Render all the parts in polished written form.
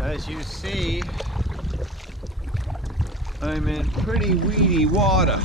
As you see, I'm in pretty weedy water.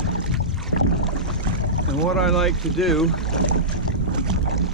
And what I like to do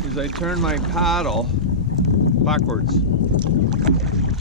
is I turn my paddle backwards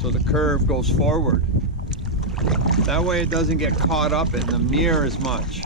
so the curve goes forward. That way it doesn't get caught up in the mirror as much.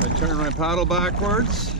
I turn my paddle backwards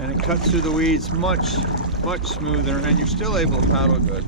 and it cuts through the weeds much smoother, and you're still able to paddle good.